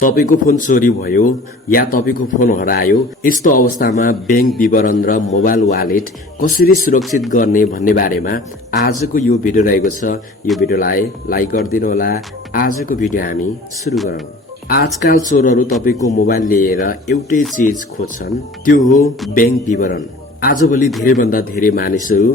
तपाईको फोन चोरी भयो या तपाईको फोन हरायो, यस्तो अवस्थामा बैंक विवरण र मोबाइल वालेट कसरी सुरक्षित गर्ने भन्ने बारेमा आजको यो भिडियो रहेको छ। यो भिडियोलाई लाइक गरिदिनु होला। आजको भिडियो हामी सुरु गरौँ। आजकल चोरहरू तपाईको मोबाइल लिएर एउटै चीज खोज्छन्, त्यो हो बैंक विवरण। आजभोलि धेरैभन्दा धेरै मानिसहरू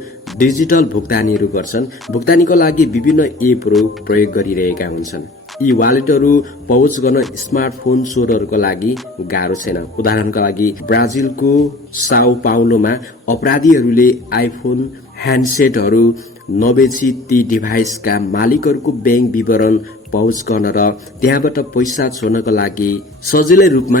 डिजिटल भुक्तानीहरू गर्छन्। भुक्तानीको लागि विभिन्न एपहरू प्रयोग गरिरहेका हुन्छन्। यी वालेटहरू पहुँच गर्न स्मार्टफोन चोरहरूको लागि गाह्रो छैन। उदाहरणका लागि ब्राजिलको साओ पाउलोमा अपराधीहरूले आइफोन ह्यान्डसेटहरू नबेची ती डिभाइसका मालिकहरूको बैंक विवरण पहुँच गर्न र त्यहाँबाट पैसा छोड्नको लागि सजिलै रूपमा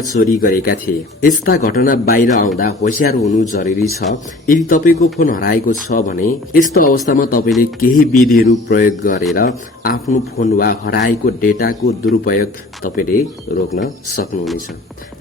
चोरी गरेका थिए। यस्ता घटना बाहिर आउँदा होशियार हुनु जरुरी छ। यदि तपाईको फोन हराएको छ भने यस्तो अवस्थामा तपाईले केही विधिहरू प्रयोग गरेर आफ्नो फोन वा हराएको डेटाको दुरुपयोग तपाईले रोक्न सक्नुहुनेछ।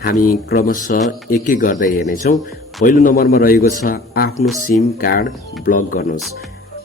हामी क्रमशः एक एक गर्दै हेर्नेछौं। पहिलो नम्बरमा रहेको छ आफ्नो सिम कार्ड ब्लक गर्नुहोस्।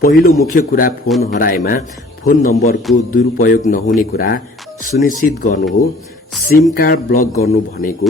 पहिलो मुख्य कुरा फोन हराएमा फोन नम्बरको दुरुपयोग नहुने कुरा सुनिश्चित गर्नु हो। सिम कार्ड ब्लक गर्नु भनेको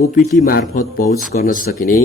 ओपीटी मार्फत पहुँच गर्न सकिने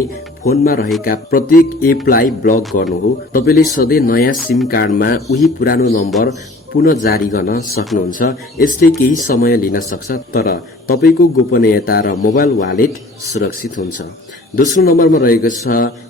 फोनमा रहेका प्रत्येक एपलाई ब्लक गर्नु हो। तपाईले सधैँ नयाँ सिम कार्डमा उही पुरानो नम्बर पुनः जारी गर्न सक्नुहुन्छ। यसले केही समय लिन सक्छ, तर तपाईको गोपनीयता र मोबाइल वालेट सुरक्षित हुन्छ। दोस्रो नम्बरमा रहेको छ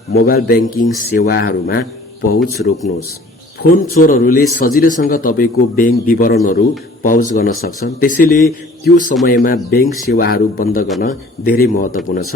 मोबाइल ब्याङ्किङ सेवाहरूमा पहुँच रोक्नुहोस्। फोन चोरहरूले सजिलैसँग तपाईको बैंक विवरणहरू पहुँच गर्न सक्छन्, त्यसैले त्यो समयमा बैंक सेवाहरू बन्द गर्न धेरै महत्वपूर्ण छ।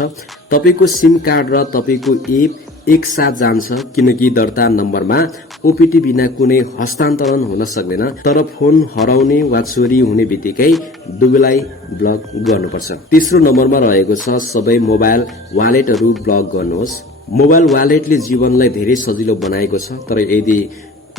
तपाईको सिम कार्ड र तपाईको एप एकसाथ जान्छ, किनकि दर्ता नम्बरमा ओपीटी बिना कुनै हस्तान्तरण हुन सक्दैन। तर फोन हराउने वा चोरी हुने बित्तिकै दुवैलाई ब्लक गर्नुपर्छ। तेस्रो नम्बरमा रहेको छ सबै मोबाइल वालेटहरू ब्लक गर्नुहोस्। मोबाइल वालेटले जीवनलाई धेरै सजिलो बनाएको छ, तर यदि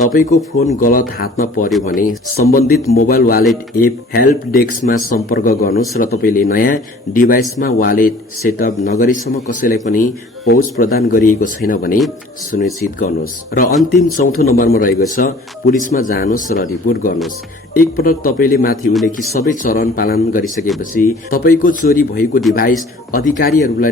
तपाईको फोन गलत हातमा पर्यो भने सम्बन्धित मोबाइल वालेट एप हेल्प डेस्कमा सम्पर्क गर्नुहोस् र तपाईले नयाँ डिभाइसमा वालेट सेटअप नगरेसम्म कसैलाई पनि पहुँच प्रदान गरिएको छैन भने सुनिश्चित गर्नुहोस्। र अन्तिम चौथो नम्बरमा रहेको छ पुलिसमा जानुहोस् र रिपोर्ट गर्नुहोस्। एकपटक तपाईले माथि उल्लेखित सबै चरण पालन गरिसकेपछि तपाईको चोरी भएको डिभाइस अधिकारीहरूलाई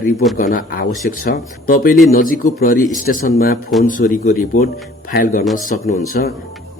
रिपोर्ट गर्न आवश्यक छ। तपाईले नजिकको प्रहरी स्टेशनमा फोन चोरीको रिपोर्ट फाइल गर्न सक्नुहुन्छ।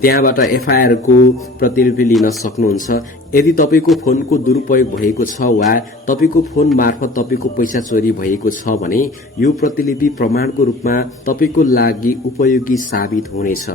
त्यहाँबाट एफआईआर को प्रतिलिपि लिन सक्नुहुन्छ। यदि तपाईको फोनको दुरुपयोग भएको छ वा तपाईको फोन मार्फत तपाईको पैसा चोरी भएको छ भने यो प्रतिलिपि प्रमाणको रूपमा तपाईको लागि उपयोगी साबित हुनेछ।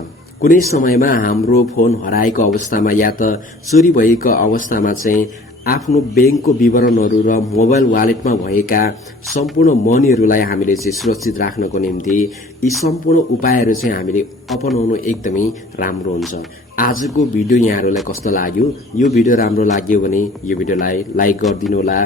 कुनै समयमा हाम्रो फोन हराएको अवस्थामा या त चोरी भएको अवस्थामा चाहिँ आफ्नो बैंकको विवरणहरू र मोबाइल वालेटमा भएका सम्पूर्ण मनीहरूलाई हामीले चाहिँ सुरक्षित राख्नको निम्ति यी सम्पूर्ण उपायहरू चाहिँ हामीले अपनाउनु एकदमै राम्रो हुन्छ। आजको भिडियो यहाँहरूलाई कस्तो लाग्यो? यो भिडियो राम्रो लाग्यो भने यो भिडियोलाई लाइक गरिदिनु होला।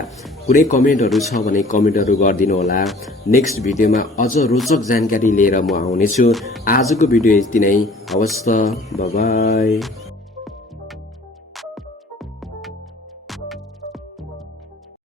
कुनै कमेन्टहरू छ भने कमेन्टहरू गरिदिनु होला। नेक्स्ट भिडियोमा अझ रोचक जानकारी लिएर म आउनेछु। आजको भिडियो यति नै। हवस् त, बाइ बाइ।